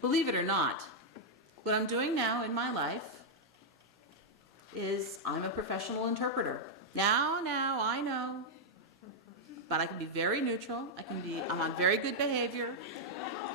Believe it or not, what I'm doing now in my life is I'm a professional interpreter. Now, I know. But I can be very neutral. I'm on very good behavior.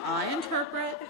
I interpret.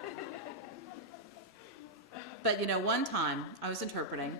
But you know, one time I was interpreting.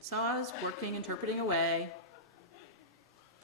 So I was working, interpreting away.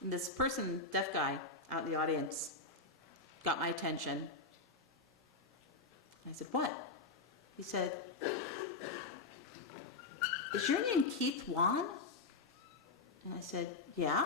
And this person, deaf guy, out in the audience, got my attention. I said, "What?" He said, "Is your name Keith Wann?" And I said, "Yeah,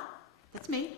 that's me."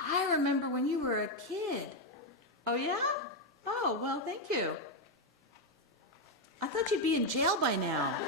"I remember when you were a kid." "Oh yeah? Oh, well, thank you. I thought you'd be in jail by now."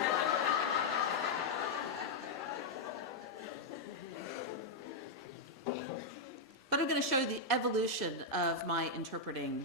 But I'm going to show you the evolution of my interpreting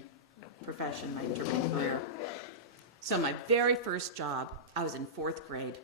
profession, my interpreting career. So my very first job, I was in 4th grade.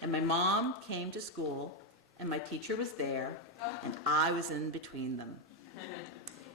And my mom came to school, and my teacher was there, and I was in between them.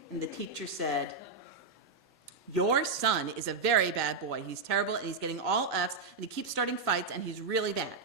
And the teacher said, "Your son is a very bad boy. He's terrible, and he's getting all Fs, and he keeps starting fights, and he's really bad."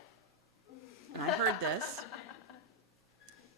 And I heard this.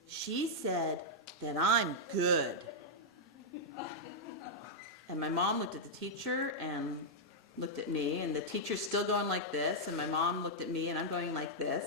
She said that I'm good. And my mom looked at the teacher and looked at me, and the teacher's still going like this, and my mom looked at me, and I'm going like this.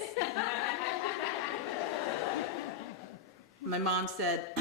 My mom said,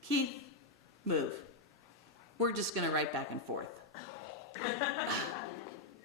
"Keith, move. We're just going to write back and forth."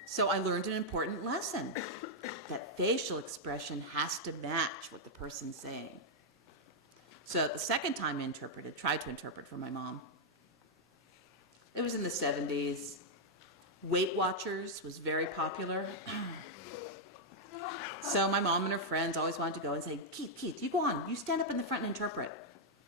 So I learned an important lesson, that facial expression has to match what the person's saying. So the second time I tried to interpret for my mom. It was in the 70s. Weight Watchers was very popular. So my mom and her friends always wanted to go and say, Keith, you go on. You stand up in the front and interpret."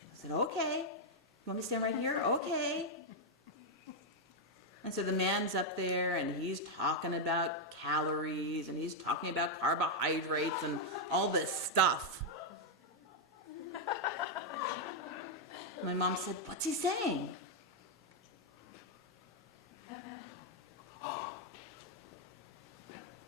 I said, "Okay. You want me to stand right here? Okay." And so the man's up there, and he's talking about calories, and he's talking about carbohydrates and all this stuff. My mom said, "What's he saying?"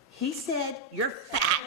"He said, you're fat.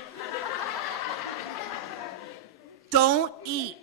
Don't eat."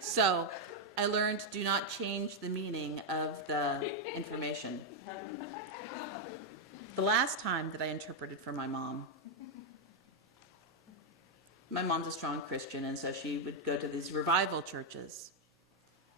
So I learned, do not change the meaning of the information. The last time that I interpreted for my mom's a strong Christian, and so she would go to these revival churches.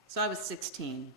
So I was 16.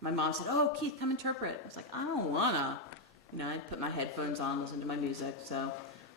My mom said, "Oh, Keith, come interpret." I was like, "I don't wanna." I'd put my headphones on, listen to my music. So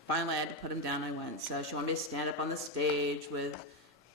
finally I had to put them down. I went. So she wanted me to stand up on the stage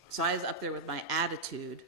so I was up there with my attitude.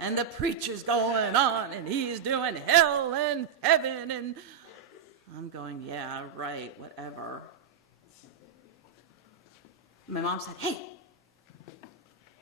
And the preacher's going on, and he's doing hell and heaven, and I'm going, "Yeah, right, whatever." My mom said, "Hey,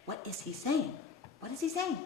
what is he saying? What is he saying?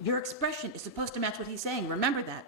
Your expression is supposed to match what he's saying. Remember that."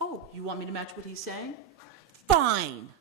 "Oh, you want me to match what he's saying? Fine.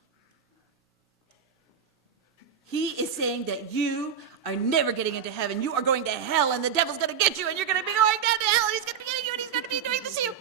He is saying that you are never getting into heaven. You are going to hell, and the devil's going to get you, and you're going to be going down to hell, and he's going to be getting you, and he's going to be doing this to you."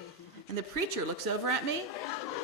And the preacher looks over at me,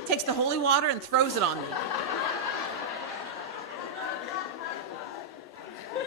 takes the holy water, and throws it on me.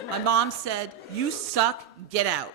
My mom said, "You suck, get out."